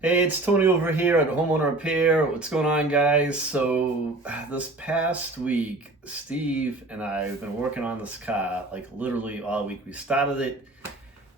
Hey, it's Tony over here at Homeowner Repair. What's going on, guys? So this past week, Steve and I have been working on this car like literally all week. We started it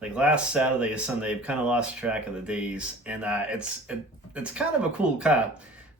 like last Saturday or Sunday. I've kind of lost track of the days, and it's kind of a cool car.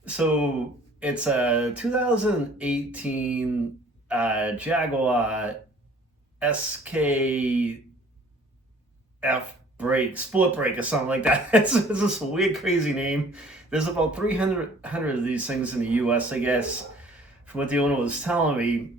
So it's a 2018 Jaguar XF Sportbrake or something like that. It's this weird, crazy name. There's about 300 of these things in the U.S., I guess, from what the owner was telling me.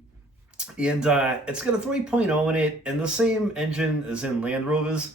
And it's got a 3.0 in it, and the same engine as in Land Rovers.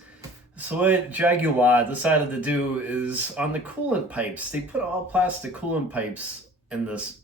So what Jaguar decided to do is on the coolant pipes, they put all plastic coolant pipes in this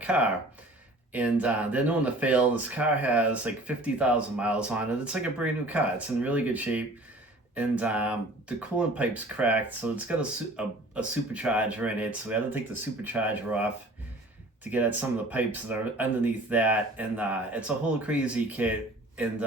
car. And they're known to fail. This car has like 50,000 miles on it. It's like a brand new car. It's in really good shape. And the coolant pipe's cracked, so it's got a supercharger in it. So we had to take the supercharger off to get at some of the pipes that are underneath that. And it's a whole crazy kit. And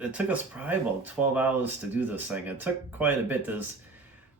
it took us probably about 12 hours to do this thing. It took quite a bit. There's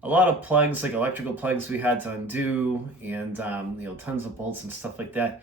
a lot of plugs, like electrical plugs we had to undo, and tons of bolts and stuff like that.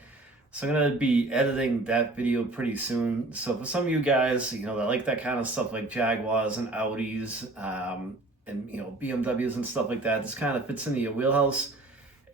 So I'm gonna be editing that video pretty soon. So for some of you guys, that like that kind of stuff, like Jaguars and Audis, and BMWs and stuff like that, this kind of fits into your wheelhouse.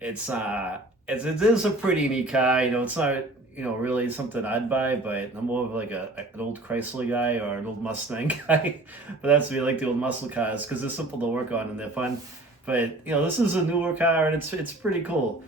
It is a pretty neat car. It's not really something I'd buy, but I'm more of like an old Chrysler guy or an old Mustang guy. But that's me. I like the old muscle cars because they're simple to work on and they're fun. But this is a newer car and it's pretty cool.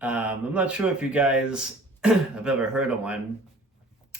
I'm not sure if you guys I've ever heard of one.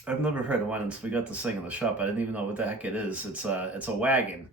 I've never heard of one until we got this thing in the shop. I didn't even know what the heck it is. It's a wagon.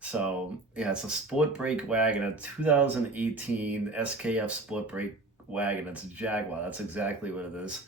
So yeah, it's a Sportbrake wagon, a 2018 SKF Sportbrake wagon. It's a Jaguar. That's exactly what it is.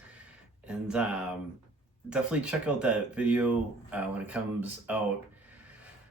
And definitely check out that video when it comes out.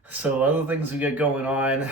So other things we got going on.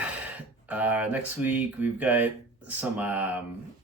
Next week we've got some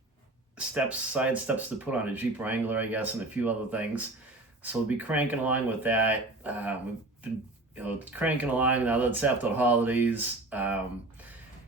side steps to put on a Jeep Wrangler, I guess, and a few other things. So we'll be cranking along with that. We've been, cranking along now that it's after the holidays. Some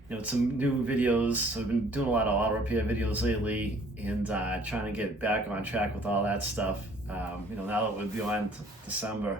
new videos. So I've been doing a lot of auto repair videos lately, and trying to get back on track with all that stuff. Now that we're beyond December.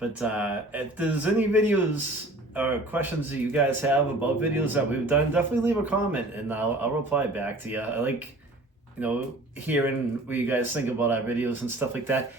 But if there's any videos or questions that you guys have about videos that we've done, definitely leave a comment, and I'll reply back to you. I like hearing what you guys think about our videos and stuff like that.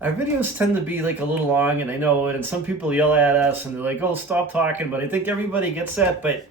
Our videos tend to be like a little long, and I know it, and some people yell at us and they're like, oh, stop talking, but I think everybody gets that. But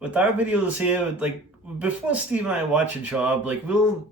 with our videos here, like before Steve and I watch a job, like we'll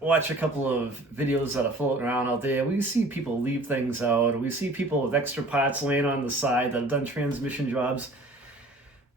watch a couple of videos that are floating around out there. We see people leave things out, or we see people with extra parts laying on the side that have done transmission jobs.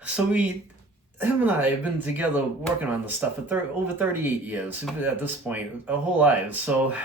So him and I have been together working on this stuff for over 38 years at this point, our whole lives. So,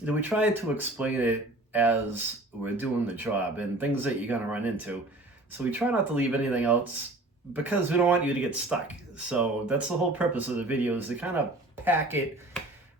we try to explain it as we're doing the job and things that you're going to run into. So we try not to leave anything else because we don't want you to get stuck. So that's the whole purpose of the video, is to kind of pack it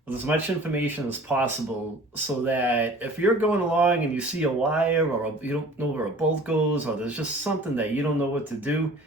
with as much information as possible, so that if you're going along and you see a wire or you don't know where a bolt goes, or there's just something that you don't know what to do,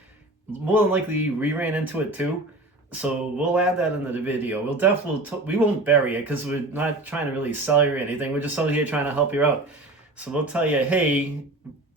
more than likely we ran into it too. So we'll add that into the video. We won't bury it because we're not trying to really sell you anything. We're just out here trying to help you out. So we'll tell you, hey,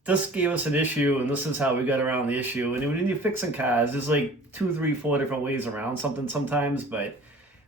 this gave us an issue and this is how we got around the issue. And when you're fixing cars, there's like 2, 3, 4 different ways around something sometimes, but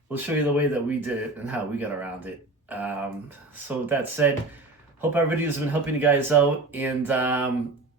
we'll show you the way that we did it and how we got around it. So with that said, hope our videos have been helping you guys out, and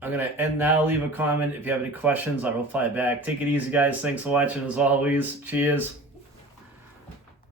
I'm going to end now. Leave a comment. If you have any questions, I'll reply back. Take it easy, guys. Thanks for watching as always. Cheers.